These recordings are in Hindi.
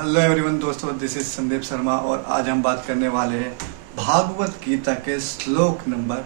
हेलो एवरीवन दोस्तों, दिस इज संदीप शर्मा और आज हम बात करने वाले हैं भागवत गीता के श्लोक नंबर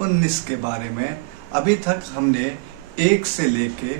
19 के बारे में। अभी तक हमने 1 से लेके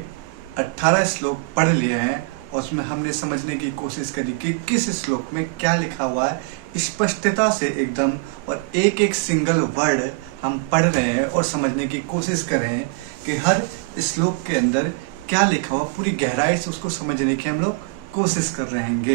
18 श्लोक पढ़ लिए हैं और उसमें हमने समझने की कोशिश करी कि किस श्लोक में क्या लिखा हुआ है स्पष्टता से एकदम, और एक एक सिंगल वर्ड हम पढ़ रहे हैं और समझने की कोशिश कर रहे हैं कि हर श्लोक के अंदर क्या लिखा हुआ, पूरी गहराई से उसको समझने की हम लोग कोशिश कर रहेंगे।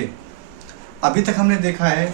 अभी तक हमने देखा है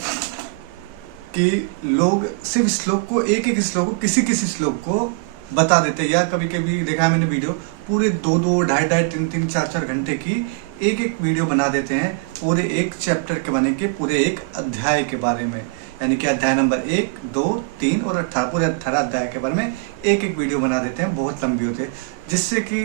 कि लोग सिर्फ श्लोक को, एक एक श्लोक को, किसी किसी श्लोक को बता देते हैं, या कभी कभी देखा है मैंने वीडियो पूरे 2-2, 2.5-2, 3-3, 4-4 घंटे की एक एक वीडियो बना देते हैं पूरे एक चैप्टर के बने के, पूरे एक अध्याय के बारे में, यानी कि अध्याय नंबर 1, 2, 3 और 18, पूरे 18 अध्याय के बारे में एक एक वीडियो बना देते हैं। बहुत लंबी होते हैं जिससे कि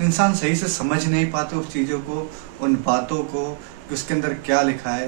इंसान सही से समझ नहीं पाते उस चीज़ों को, उन बातों को कि उसके अंदर क्या लिखा है।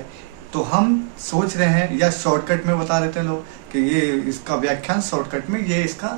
तो हम सोच रहे हैं, या शॉर्टकट में बता देते हैं लोग कि ये इसका व्याख्यान शॉर्टकट में, ये इसका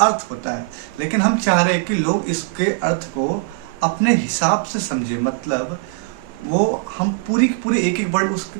अर्थ होता है, लेकिन हम चाह रहे हैं कि लोग इसके अर्थ को अपने हिसाब से समझे। मतलब वो हम पूरी एक एक वर्ड उस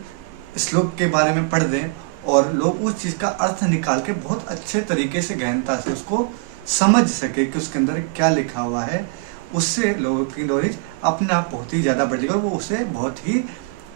श्लोक के बारे में पढ़ दें और लोग उस चीज़ का अर्थ निकाल के बहुत अच्छे तरीके से, गहनता से उसको समझ सके कि उसके अंदर क्या लिखा हुआ है। उससे लोगों की नॉलेज अपने आप बहुत ही ज़्यादा बढ़ेगी और वो उसे बहुत ही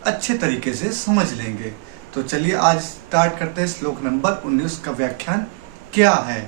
अच्छे तरीके से समझ लेंगे। तो चलिए आज स्टार्ट करते हैं। श्लोक नंबर 19 का व्याख्यान क्या है।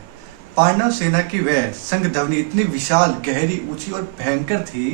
पांडव सेना की वह संग ध्वनि इतनी विशाल, गहरी, ऊंची और भयंकर थी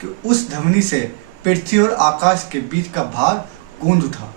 कि उस ध्वनि से पृथ्वी और आकाश के बीच का भाग गूंज उठा।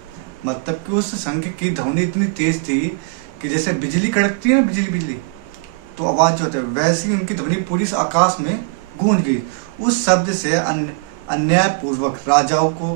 मतलब कि उस संघ की ध्वनि इतनी तेज थी कि जैसे बिजली कड़कती है ना, बिजली तो आवाज जो होती है, वैसे ही उनकी ध्वनि पूरी आकाश में गूंज गई। उस शब्द से अन्यायपूर्वक राजाओं को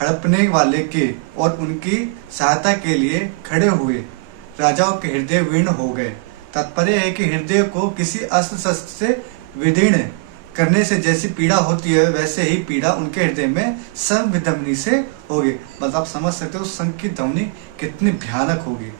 हड़पने वाले के और उनकी सहायता के लिए खड़े हुए राजाओं के हृदय विदीर्ण हो गए। तात्पर्य है कि हृदय को किसी अस्त्र शस्त्र से विदीर्ण करने से जैसी पीड़ा होती है, वैसे ही पीड़ा उनके हृदय में शंख ध्वनि से होगी। मतलब आप समझ सकते हो शंख की ध्वनि कितनी भयानक होगी।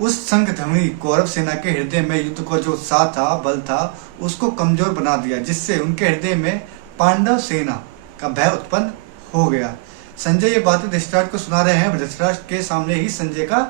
उस शंख ध्वनि कौरव सेना के हृदय में युद्ध को जो उत्साह था, बल था, उसको कमजोर बना दिया, जिससे उनके हृदय में पांडव सेना का भय उत्पन्न हो गया। संजय ये बातें धृतराष्ट्र को सुना रहे हैं। धृतराष्ट्र के सामने ही संजय का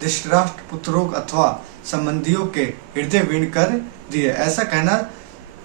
धृतराष्ट्र पुत्रों अथवा संबंधियों के हृदय विदीर्ण कर दिए। ऐसा कहना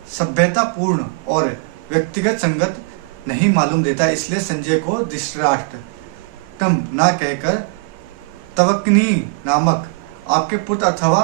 सभ्यतापूर्ण और व्यक्तिगत संगत नहीं मालूम देता, इसलिए संजय को धृतराष्ट्र तम ना कहकर तवक्नी नामक आपके पुत्र अथवा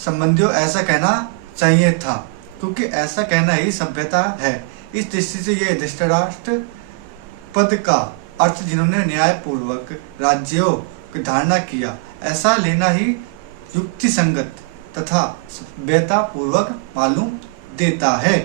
संबंधियों ऐसा कहना चाहिए था, क्योंकि ऐसा कहना ही सभ्यता है। इस दृष्टि से यह धृतराष्ट्र पद का अर्थ जिन्होंने न्यायपूर्वक राज्यों की धारणा किया, ऐसा लेना ही युक्ति संगत तथा सभ्यता पूर्वक मालूम देता है।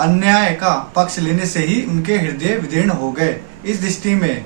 अन्याय का पक्ष लेने से ही उनके हृदय विदीर्ण हो गए। इस दृष्टि में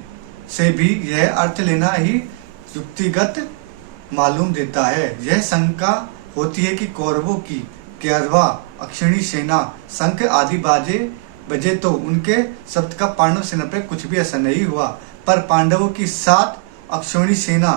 से भी यह अर्थ लेना ही युक्तिगत मालूम देता है। यह शंका होती है कि कौरवों की 11वां अक्षौणी सेना शंख आदि बजे तो उनके शब्द का पांडव सेना पर कुछ भी असर नहीं हुआ, पर पांडवों की 7 अक्षौणी सेना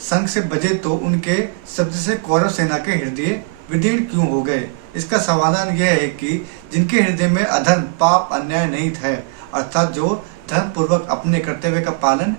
शंख से बजे तो उनके शब्द से कौरव सेना के हृदय विदीर्ण क्यों हो गए। इसका समाधान यह है कि जिनके हृदय में अधर्म, पाप, अन्याय नहीं है, अर्थात जो धर्म पूर्वक अपने कर्तव्य का पालन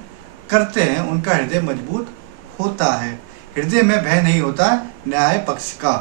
करते हैं, उनका हृदय मजबूत होता है। हृदय में भय नहीं होता, न्याय पक्ष का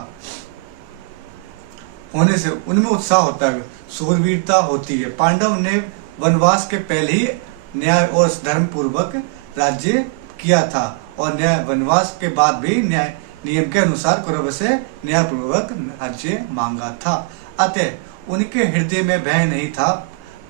होने से उनमें उत्साह होता है, शूरवीरता होती है। पांडव ने वनवास के पहले ही न्याय और धर्म पूर्वक राज्य किया था और न्याय वनवास के बाद भी न्याय नियम के अनुसार कौरव से न्यायपूर्वक राज्य मांगा था। अतः उनके हृदय में भय नहीं था,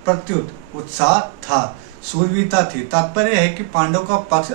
प्रत्युत उत्साह था, शूरवीरता थी। तात्पर्य है कि पांडव का पक्ष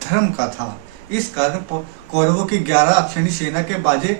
धर्म का था। इस कारण कौरवों की 11 अक्षौणी सेना के बाजे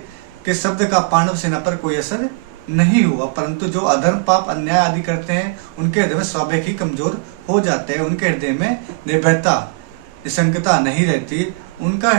के शब्द का पांडव सेना पर कोई असर नहीं हुआ, परंतु जो अधर्म, पाप, अन्याय आदि करते हैं, उनके हृदय में स्वाभाविक ही कमजोर हो जाते हैं। उनके हृदय में निर्भयता, निसंकता नहीं रहती। उनका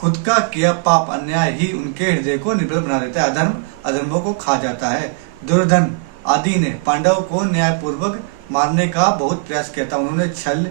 खुद का किया पाप, अन्याय ही उनके हृदय को निर्बल बना देता है, अधर्मों को खा जाता है। दुर्योधन आदि ने पांडव को न्यायपूर्वक मारने का बहुत प्रयास किया था। उन्होंने छल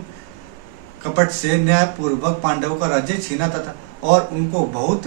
कपट से न्यायपूर्वक पांडवों का राज्य छीना था और उनको बहुत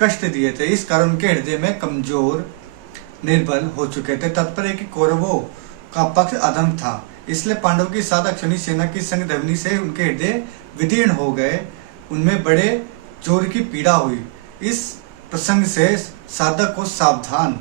कष्ट दिए थे। इस कारण उनके हृदय में कमजोर, निर्बल हो चुके थे। तात्पर्य कि कौरवों का पक्ष अधर्म था, इसलिए पांडवों की 7 अक्षौहिणी सेना की संग ध्वनि से उनके हृदय विदीर्ण हो गए, उनमें बड़े जोर की पीड़ा हुई। इस प्रसंग से साधक को सावधान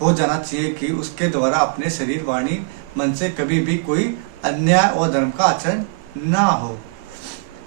हो जाना चाहिए कि उसके द्वारा अपने शरीर, वाणी, मन से कभी भी कोई अन्याय और धर्म का आचरण ना हो।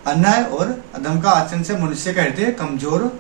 अन्याय और अधर्म का आचरण से मनुष्य का हृदय कमजोर,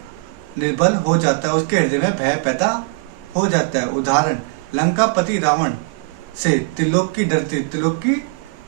निर्बल हो जाता है, उसके हृदय में भय पैदा हो जाता है। उदाहरण, लंकापति रावण से त्रिलोक की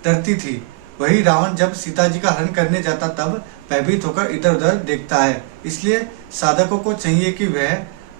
डरती थी। वही रावण जब सीता जी का हरण करने जाता तब भयभीत होकर इधर उधर देखता है। इसलिए साधकों को चाहिए कि वह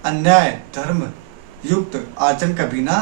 अन्याय धर्म युक्त आचरण कभी ना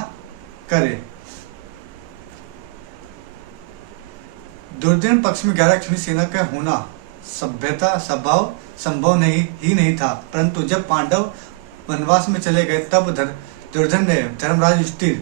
करे। दुर्योधन पक्ष में 11 अक्षौहिणी सेना का होना सभ्यता स्वभाव संभव नहीं था, परंतु जब पांडव वनवास में चले गए तब दुर्योधन ने धर्मराज युधिष्ठिर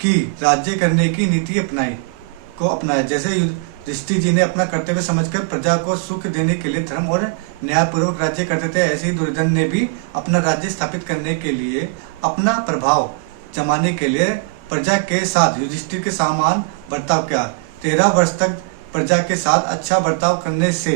की राज्य करने की नीति अपनाया। जैसे युधिष्ठिर जी ने अपना कर्तव्य समझकर प्रजा को सुख देने के लिए धर्म और न्यायपूर्वक राज्य करते थे, ऐसे ही दुर्योधन ने भी अपना राज्य स्थापित करने के लिए, अपना प्रभाव जमाने के लिए प्रजा के साथ युधिष्ठिर के समान बर्ताव किया। 13 वर्ष तक प्रजा के साथ अच्छा बर्ताव करने से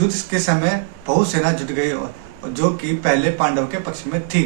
युद्ध के समय बहुत सेना जुट गई जो कि पहले पांडव के पक्ष में थी,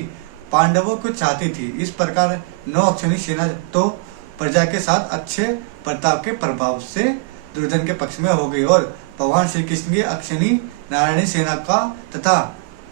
पांडवों को चाहती थी। इस प्रकार 9 अक्षौहिणी सेना तो प्रजा के साथ अच्छे बर्ताव के प्रभाव से दुर्योधन के पक्ष में हो गई और भगवान श्री कृष्ण की अक्षौहिणी नारायणी सेना का तथा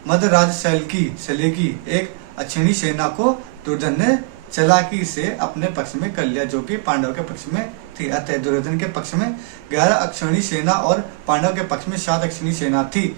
मदराज शल्य की एक अक्षौहिणी सेना को दुर्योधन ने चालाकी से अपने पक्ष में कर लिया, जो कि पांडव के पक्ष में थी। अतः दुर्योधन के पक्ष में 11 अक्षौहिणी सेना और पांडव के पक्ष में 7 अक्षौहिणी सेना थी।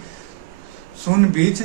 सुन बीच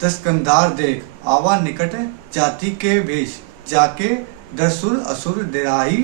10 कंधार देख, आवा निकट जाति के वेश, जाके दरसुर असुर देराही,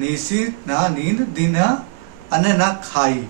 निसी ना नींद दिन अन्न ना खाई।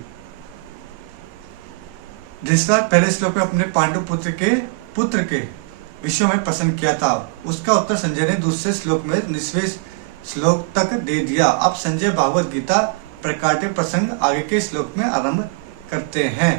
धृतराष्ट्र पहले श्लोक में अपने पांडु पुत्र के विषय में प्रश्न किया था, उसका उत्तर संजय ने दूसरे श्लोक में 19वें श्लोक तक दे दिया। अब संजय भागवत गीता प्रकाट्य प्रसंग आगे के श्लोक में आरंभ करते हैं।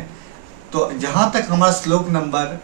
तो जहां तक हमारा श्लोक नंबर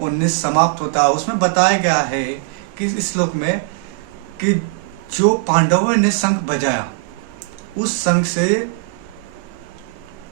19 समाप्त होता है, उसमें बताया गया है कि इस श्लोक में कि जो पांडवों ने शंख बजाया, उस शंख से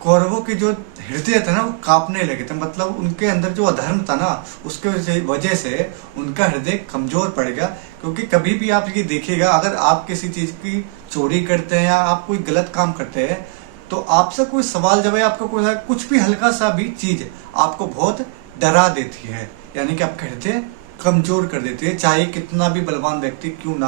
कौरवों के जो हृदय थे ना वो कांपने लगे थे। मतलब उनके अंदर जो अधर्म था ना, उसके वजह से उनका हृदय कमजोर पड़ गया। क्योंकि कभी भी आप ये देखिएगा, अगर आप किसी चीज की चोरी करते हैं या आप कोई गलत काम करते हैं तो आपसे कोई सवाल जब आपको कोई कुछ भी हल्का सा भी चीज आपको बहुत डरा देती है, यानी कि आपका हृदय कमजोर कर देती है। चाहे कितना भी बलवान व्यक्ति क्यों ना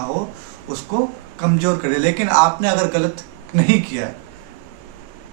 हो, उसको कमजोर कर दे। लेकिन आपने अगर गलत नहीं किया है,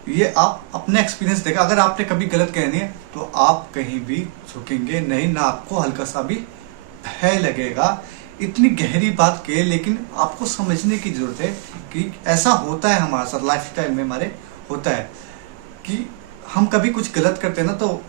ये आप अपने एक्सपीरियंस देखा, अगर आपने कभी गलत किया नहीं है तो आप कहीं भी झुकेंगे नहीं, ना आपको हल्का सा भी भय लगेगा। इतनी गहरी बात के, लेकिन आपको समझने की जरूरत है कि ऐसा होता है हमारे साथ, लाइफस्टाइल में हमारे होता है कि हम कभी कुछ गलत करते हैं ना तो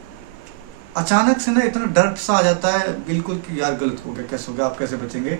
अचानक से ना इतना डर सा आ जाता है बिल्कुल कि यार गलत हो गया, कैसे होगा, आप कैसे बचेंगे,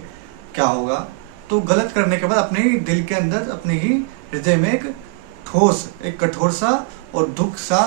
क्या होगा। तो गलत करने के बाद अपने ही दिल के अंदर, अपने ही हृदय में एक कठोर सा और दुख सा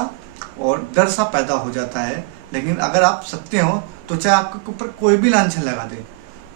और डर सा पैदा हो जाता है। लेकिन अगर आप सत्य हो तो चाहे आपके ऊपर कोई भी लांछन लगा दे,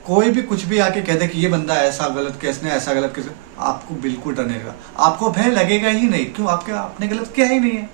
कोई भी कुछ भी आके कह दे कि ये बंदा ऐसा गलत किया, इसने ऐसा गलत किया, आपको बिल्कुल डर नहीं लगेगा, आपको भय लगेगा ही नहीं। क्यों? आपने गलत किया ही नहीं है।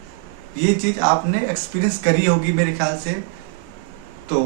ये चीज आपने एक्सपीरियंस करी होगी मेरे ख्याल से। तो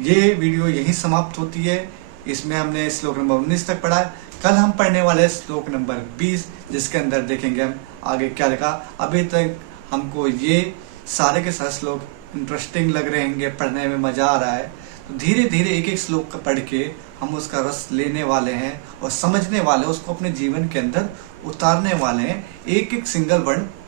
ये वीडियो यहीं समाप्त होती है। इसमें हमने श्लोक नंबर 19 तक पढ़ा। कल हम पढ़ने वाले श्लोक नंबर 20, जिसके अंदर देखेंगे हम आगे क्या लिखा। अभी तक हमको ये सारे के सारे श्लोक इंटरेस्टिंग लग रहे हैं, पढ़ने में मजा आ रहा है। तो धीरे धीरे एक एक श्लोक का पढ़ के हम उसका रस लेने वाले हैं और समझने वाले हैं, उसको अपने जीवन के अंदर उतारने वाले हैं, एक एक सिंगल वर्ड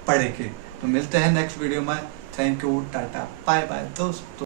पढ़ के। तो मिलते हैं नेक्स्ट वीडियो में। Thank you, tata, bye bye दोस्तों।